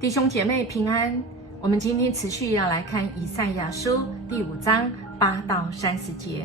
弟兄姐妹平安，我们今天持续要来看以赛亚书第5章8到30节。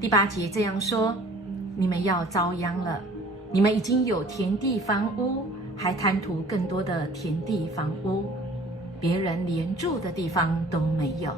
第8节这样说：你们要遭殃了，你们已经有田地房屋，还贪图更多的田地房屋，别人连住的地方都没有，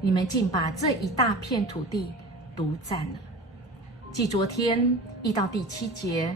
你们竟把这一大片土地独占了。继昨天1到第7节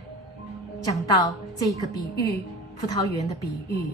讲到这个比喻，葡萄园的比喻，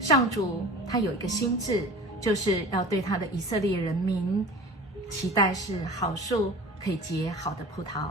上主他有一个心志，就是要对他的以色列人民期待是好树可以结好的葡萄。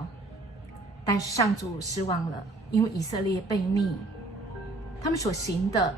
但是上主失望了，因为以色列悖逆，他们所行的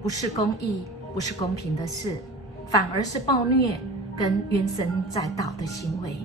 不是公义，不是公平的事，反而是暴虐跟冤声载道的行为。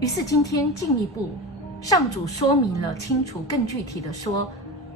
于是今天进一步，上主说明了清楚，更具体的说，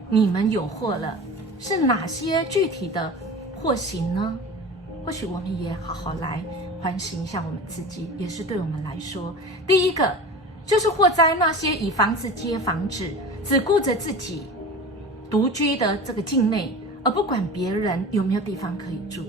你们有祸了。是哪些具体的祸行呢？或许我们也好好来反省一下我们自己，也是对我们来说。第一个就是祸灾那些以房子接房子，只顾着自己独居的这个境内，而不管别人有没有地方可以住。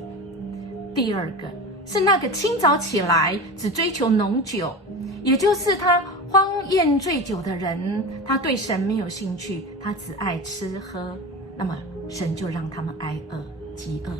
第二个是那个清早起来只追求浓酒，也就是他荒宴醉酒的人，他对神没有兴趣，他只爱吃喝，那么神就让他们挨饿饥饿。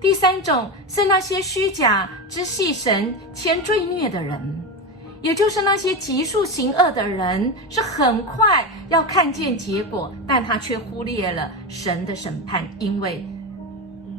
第三种是那些虚假之系神欠罪孽的人，也就是那些急速行恶的人，是很快要看见结果，但他却忽略了神的审判，因为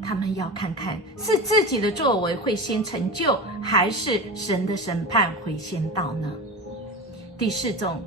他们要看看是自己的作为会先成就，还是神的审判会先到呢？第四种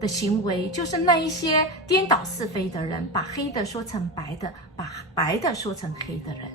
的行为就是那一些颠倒是非的人，把黑的说成白的，把白的说成黑的人。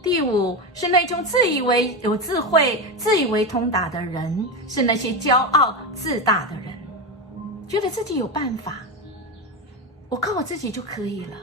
第五是那种自以为有智慧、自以为通达的人，是那些骄傲自大的人，觉得自己有办法，我靠我自己就可以了。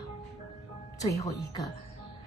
最后一个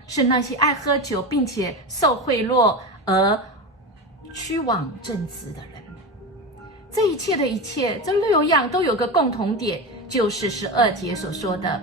是那些爱喝酒并且受贿赂而屈枉正直的人。这一切的一切，这6样都有个共同点，就是12节所说的，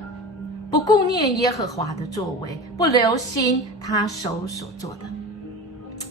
不顾念耶和华的作为，不留心他手所做的。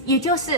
也就是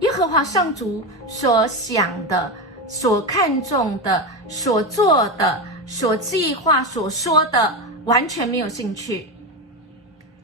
耶和华上主所想的、所看重的、所做的、所计划、所说的，完全没有兴趣，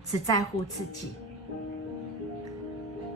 只在乎自己，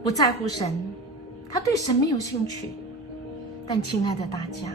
不在乎神，他对神没有兴趣。但亲爱的大家，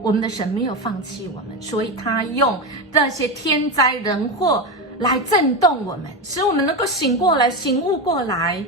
我们的神没有放弃我们，所以他用那些天灾人祸来震动我们，使我们能够醒过来、醒悟过来，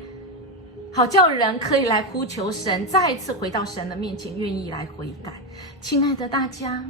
好叫人可以来呼求神，再一次回到神的面前，愿意来悔改。亲爱的大家，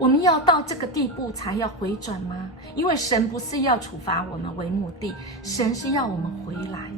我们要到这个地步才要回转吗？因为神不是要处罚我们为目的，神是要我们回来，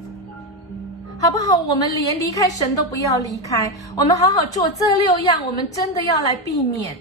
好不好？我们连离开神都不要离开，我们好好做这6样，我们真的要来避免。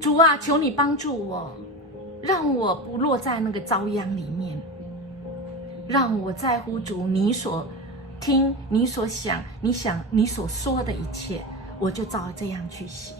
主啊，求你帮助我，让我不落在那个遭殃里面，让我在乎主你所听、你所想、你所说的一切，我就照这样去行。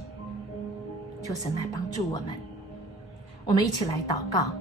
求神来帮助我们，我们一起来祷告。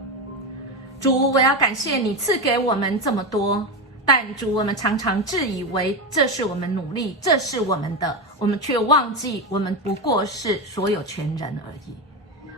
主，我要感谢你赐给我们这么多，但主，我们常常自以为这是我们努力，这是我们的，我们却忘记我们不过是所有权人而已。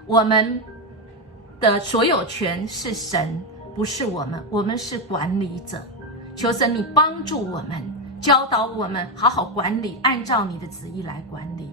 我们的所有权是神，不是我们，我们是管理者。求神你帮助我们，教导我们好好管理，按照你的旨意来管理。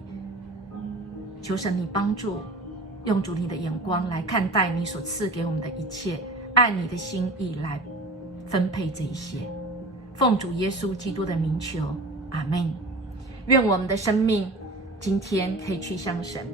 求神你帮助，用主你的眼光来看待你所赐给我们的一切，按你的心意来分配这一些。奉主耶稣基督的名求，阿们。愿我们的生命今天可以去向神，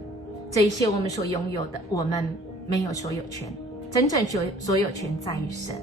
这一些我们所拥有的，我们没有所有权，真正所有权在于神。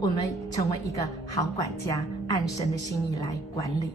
我们成为一个好管家，按神的心意来管理。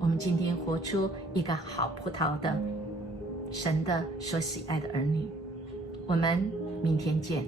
我们今天活出一个好葡萄的神的所喜爱的儿女。我们明天见。